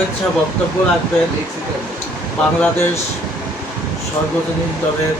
শুভেচ্ছা বক্তব্য রাখবেন বাংলাদেশ সর্বজনীন দলের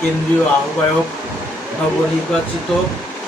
কেন্দ্রীয় আহ্বায়ক, নবনির্বাচিত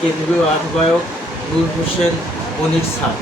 কেন্দ্রীয় আহ্বায়ক নূর হোসেন মনির স্যার।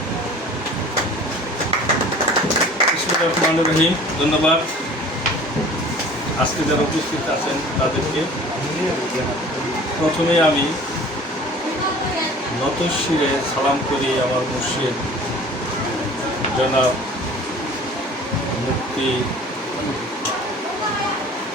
বিসমিল্লাহির রহমানির রহিম। ধন্যবাদ। আজকে যারা উপস্থিত আছেন তাদেরকে প্রথমে আমি নতশিরে সালাম করি আমার মুর্শিদ জনাব মুফতি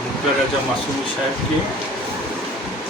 মুক্তার রাজা মাসুমি সাহেবকে,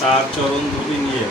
তার চরণ ধুলি নিয়ে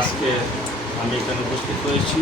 আজকে আমি এখানে উপস্থিত হয়েছি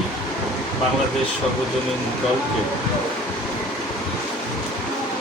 বাংলাদেশ সর্বজনীন দলকে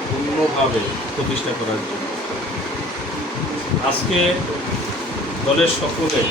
পূর্ণভাবে প্রতিষ্ঠা করার জন্য। আজকে দলের সকলে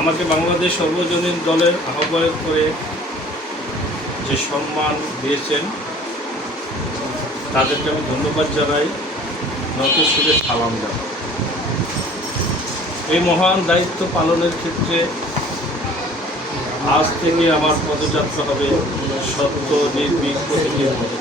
আমাকে বাংলাদেশ সর্বজনীন দলের আহ্বায়ক করে যে সম্মান দিয়েছেন তাদেরকে আমি ধন্যবাদ জানাই, নতশিরে সালাম জানাই। এই মহান দায়িত্ব পালনের ক্ষেত্রে আজ থেকে আমার পদযাত্রা হবে সত্য নির্ভীক প্রতিনিধির মতো।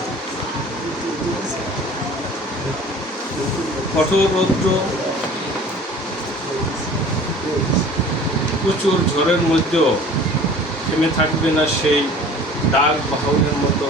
কঠোর রৌদ্র, প্রচুর ঝড়ের মধ্যেও থেমে থাকবে না সেই ডাক বাহনের মতো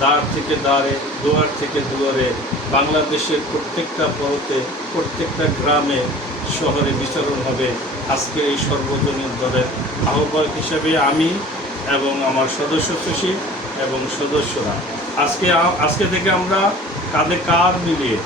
দ্বার থেকে দ্বারে, দুয়ার থেকে দুয়ারে বাংলাদেশের প্রত্যেকটা পরতে, প্রত্যেকটা গ্রামে শহরে বিচরণ হবে। আজকে এই সর্বজনীন দলের আহ্বায়ক হিসেবে আমি এবং আমার সদস্য সচিব এবং সদস্যরা আজকে থেকে আমরা কাঁধে কাঁধ মিলিয়ে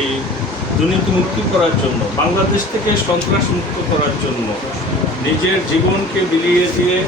এই দুর্নীতি মুক্তি করার জন্য, বাংলাদেশ থেকে সন্ত্রাস মুক্ত করার জন্য নিজের জীবনকে বিলিয়ে দিয়ে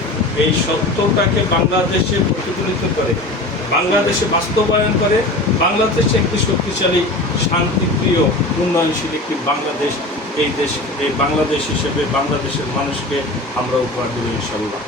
এই সত্যটাকে বাংলাদেশে প্রতিফলিত করে, বাংলাদেশে বাস্তবায়ন করে, বাংলাদেশে একটি শক্তিশালী শান্তিপ্রিয় উন্নয়নশীল একটি বাংলাদেশ, এই বাংলাদেশ হিসেবে বাংলাদেশের মানুষকে আমরা উপহার দেব ইনশাল্লাহ।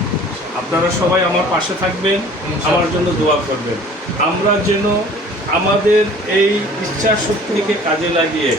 আপনারা সবাই আমার পাশে থাকবেন, আমার জন্য দোয়া করবেন। আমরা যেন আমাদের এই ইচ্ছা শক্তিকে কাজে লাগিয়ে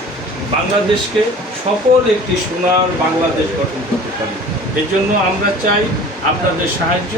বাংলাদেশকে সকল একটি সোনার বাংলাদেশ গঠন করতে পারি। এর জন্য আমরা চাই আপনাদের সাহায্য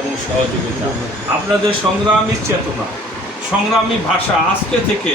এবং সহযোগিতা, আপনাদের সংগ্রামী চেতনা, সংগ্রামী ভাষা আজকে থেকে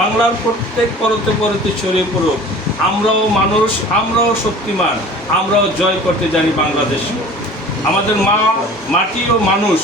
বাংলার প্রত্যেক পরতে পরতে ছড়িয়ে পড়ুক। আমরাও মানুষ, আমরাও শক্তিমান, আমরাও জয় করতে জানি বাংলাদেশ। আমাদের মাটি ও মানুষ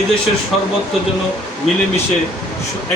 এদেশের সর্বত্র জন্য মিলেমিশে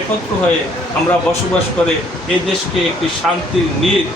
একত্র হয়ে আমরা বসবাস করে এই দেশকে একটি শান্তির নীড়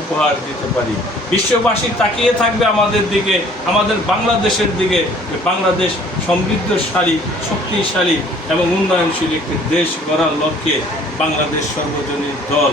উপহার দিতে পারি। বিশ্ববাসী তাকিয়ে থাকবে আমাদের দিকে, আমাদের বাংলাদেশের দিকে। বাংলাদেশ সমৃদ্ধশালী, শক্তিশালী এবং উন্নয়নশীল একটি দেশ গড়ার লক্ষ্যে বাংলাদেশ সর্বজনীন দল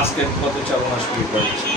আজকের পথচালনা শুরু করেছে।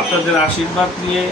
আপনাদের আশীর্বাদ নিয়ে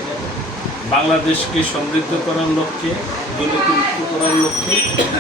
বাংলাদেশকে সমৃদ্ধ করার লক্ষ্যে, দুর্নীতি মুক্ত করার লক্ষ্যে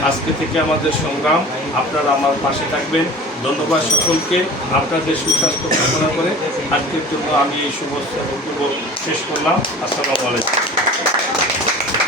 আজকে থেকে আমাদের সংগ্রাম। আপনারা আমার পাশে থাকবেন। ধন্যবাদ সকলকে। আপনাদের সুস্বাস্থ্য কামনা করে আজকের জন্য আমি এই শুভ বক্তব্য শেষ করলাম। আসসালামু আলাইকুম।